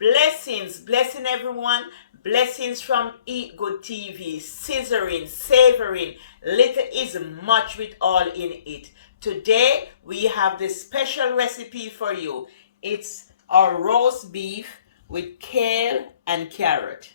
Blessing everyone. Blessings from Eat Good TV. Scissoring, savoring. Little is much with all in it. Today we have this special recipe for you. It's our roast beef with kale and carrot.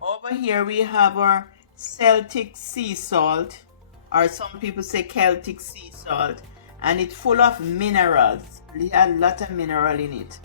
Over here we have our Celtic sea salt, or some people say Celtic sea salt, and it's full of minerals. It has a lot of mineral in it.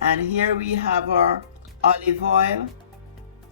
And here we have our olive oil,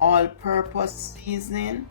all-purpose seasoning,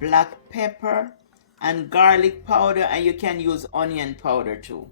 black pepper, and garlic powder, and you can use onion powder too.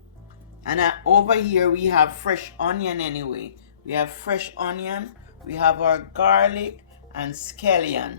And over here we have fresh onion anyway. We have fresh onion, we have our garlic and scallion.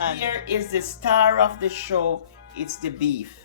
And here is the star of the show, it's the beef.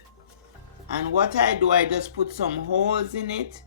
And what I do, I just put some holes in it,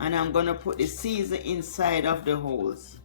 and I'm gonna put the season inside of the holes.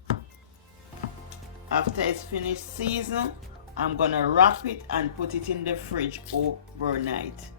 After it's finished season, I'm gonna wrap it and put it in the fridge overnight.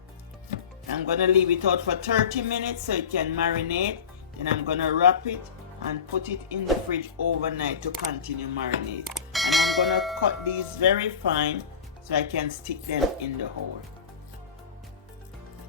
I'm gonna leave it out for 30 minutes so it can marinate. Then I'm gonna wrap it and put it in the fridge overnight to continue marinate. And I'm gonna cut these very fine so I can stick them in the hole.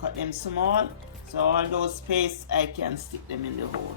Cut them small so all those pastes I can stick them in the hole.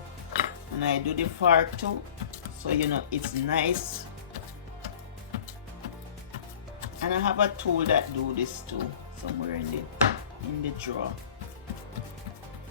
And I do the fork too, so you know it's nice. And I have a tool that do this too, somewhere in the drawer.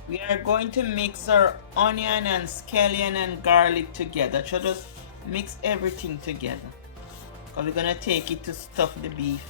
We are going to mix our onion and scallion and garlic together. So just mix everything together, because we're gonna take it to stuff the beef.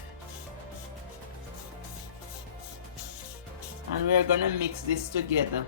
And we're gonna mix this together,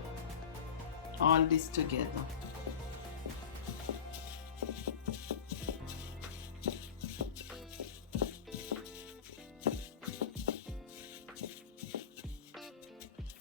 all this together.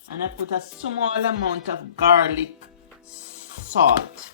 And I put a small amount of garlic salt,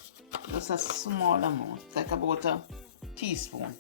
just a small amount, like about a teaspoon.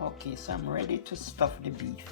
Okay, so I'm ready to stuff the beef.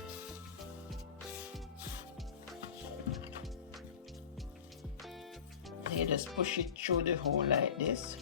You just push it through the hole like this.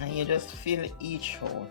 And you just fill each hole.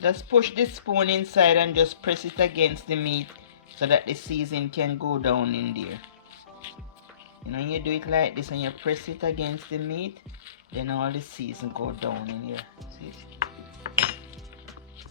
Just push the spoon inside and just press it against the meat so that the seasoning can go down in there. You know, you do it like this and you press it against the meat, then all the seasoning go down in here. See it?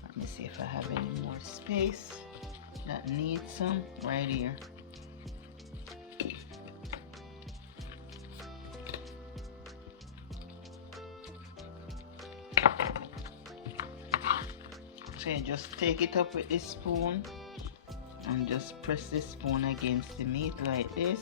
Let me see if I have any more space that needs some right here. So you just take it up with this spoon and just press the spoon against the meat like this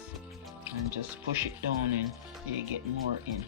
and just push it down in so you get more in.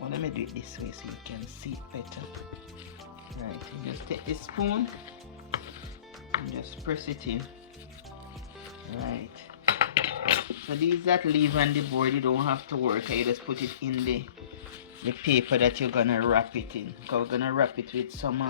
Well, let me do it this way so you can see it better. Right, you just take the spoon and just press it in. Right. So these that leave on the board, you don't have to work. You just put it in the paper that you're gonna wrap it in. Because we're gonna wrap it with some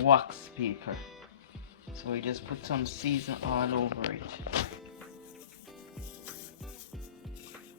wax paper. So we just put some season all over it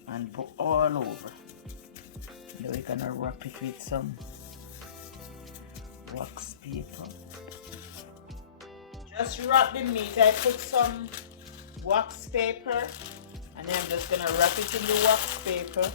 and put all over. Then we're gonna wrap it with some wax paper. Just wrap the meat. I put some wax paper and then I'm just gonna wrap it in the wax paper.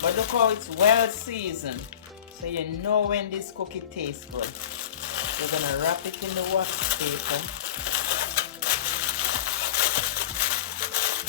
But look how it's well seasoned, so you know when this cookie tastes good. We're gonna wrap it in the wax paper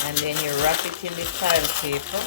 and then you wrap it in the tile paper.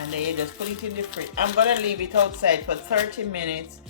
And then you just put it in the fridge. I'm gonna leave it outside for 30 minutes,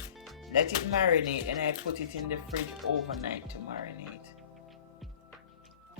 let it marinate, and I put it in the fridge overnight to marinate.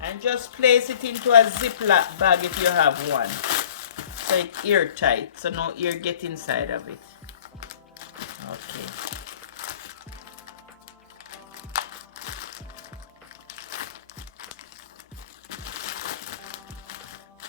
And just place it into a Ziploc bag if you have one, so it's airtight, so no air get inside of it. Okay.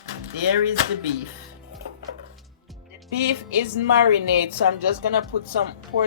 And there is the beef. The beef is marinated, so I'm just gonna pour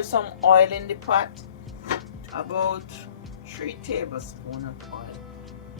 some oil in the pot. About 3 tablespoons of oil.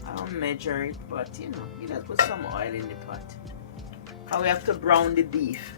I don't measure it, but you know, you just put some oil in the pot. And we have to brown the beef.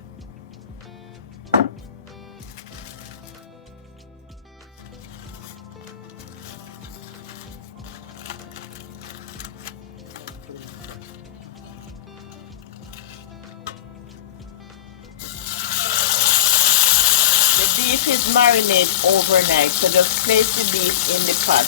The beef is marinated overnight, so just place the beef in the pot.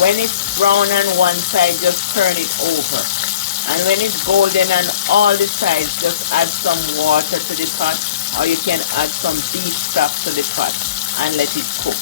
When it's brown on one side, just turn it over. And when it's golden on all the sides, just add some water to the pot, or you can add some beef stock to the pot and let it cook.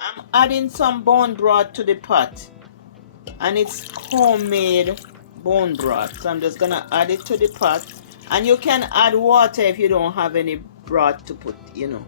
I'm adding some bone broth to the pot, and it's homemade bone broth. So I'm just gonna add it to the pot, and you can add water if you don't have any broth to put, you know.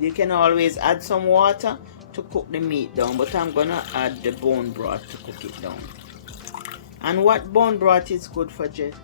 You can always add some water to cook the meat down, but I'm gonna add the bone broth to cook it down. And what bone broth is good for, Jeff?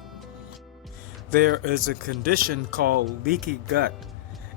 There is a condition called leaky gut,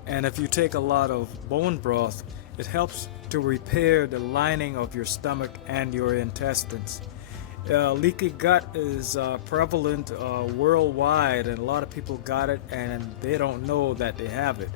and if you take a lot of bone broth, it helps to repair the lining of your stomach and your intestines. Leaky gut is prevalent worldwide, and a lot of people got it and they don't know that they have it.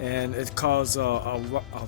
And it causes a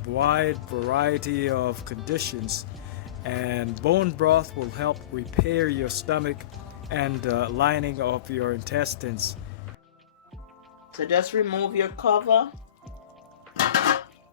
wide variety of conditions, and bone broth will help repair your stomach and lining of your intestines. So just remove your cover.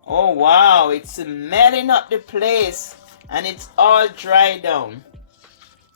Oh wow, it's melting up the place and it's all dry down.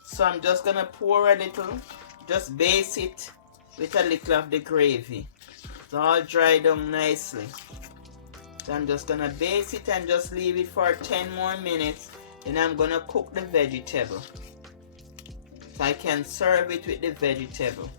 So I'm just gonna pour a little, just base it with a little of the gravy. It's all dried down nicely. So I'm just gonna base it and just leave it for 10 more minutes. Then I'm gonna cook the vegetable, so I can serve it with the vegetable.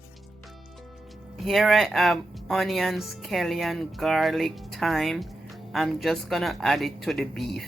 Here I have onions, kale, and garlic, thyme. I'm just gonna add it to the beef.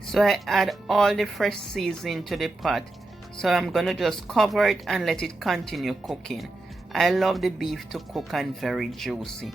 So I add all the fresh seasoning to the pot. So I'm gonna just cover it and let it continue cooking. I love the beef to cook and very juicy.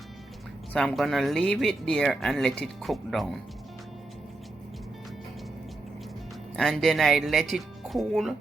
So I'm gonna leave it there and let it cook down. And then I let it cool,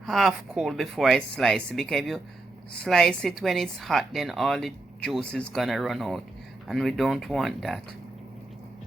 half cool, before I slice it, because if you slice it when it's hot, then all the juice is gonna run out, and we don't want that.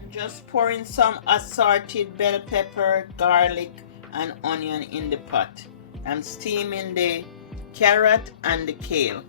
Just pouring some assorted bell pepper, garlic, and onion in the pot. I'm steaming the carrot and the kale.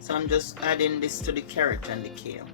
So I'm just adding this to the carrot and the kale.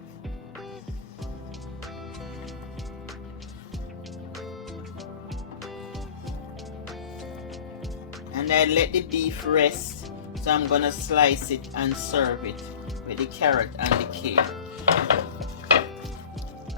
And I let the beef rest, so I'm gonna slice it and serve it with the carrot and the kale.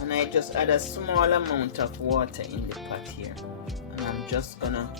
And I just add a small amount of water in the pot here, and I'm just gonna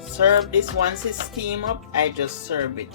serve this. Once it's steamed up, I just serve it.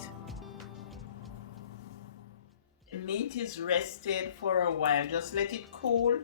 The meat is rested for a while. Just let it cool,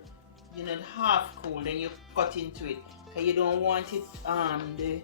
you know, half cool, then you cut into it, because you don't want it the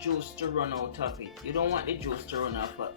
juice to run out of it. You don't want the juice to run out of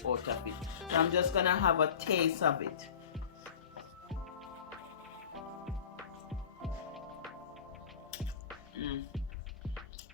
it. So I'm just gonna have a taste of it.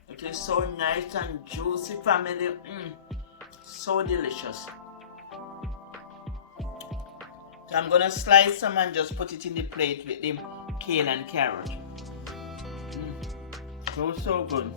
It is so nice and juicy, family. So delicious. So I'm gonna slice some and just put it in the plate with the kale and carrot. So good.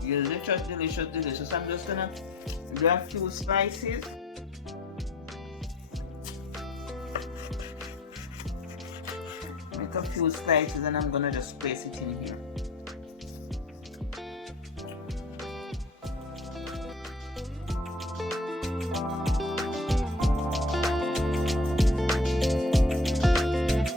Delicious, delicious, delicious. I'm just gonna do a few slices. Make a few slices and I'm gonna just place it in here.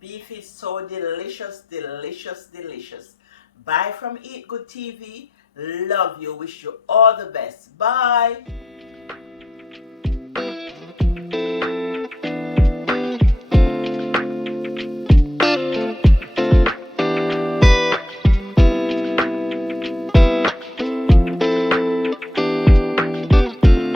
Beef is so delicious, delicious, delicious. Bye from Eat Good TV. Love you. Wish you all the best. Bye.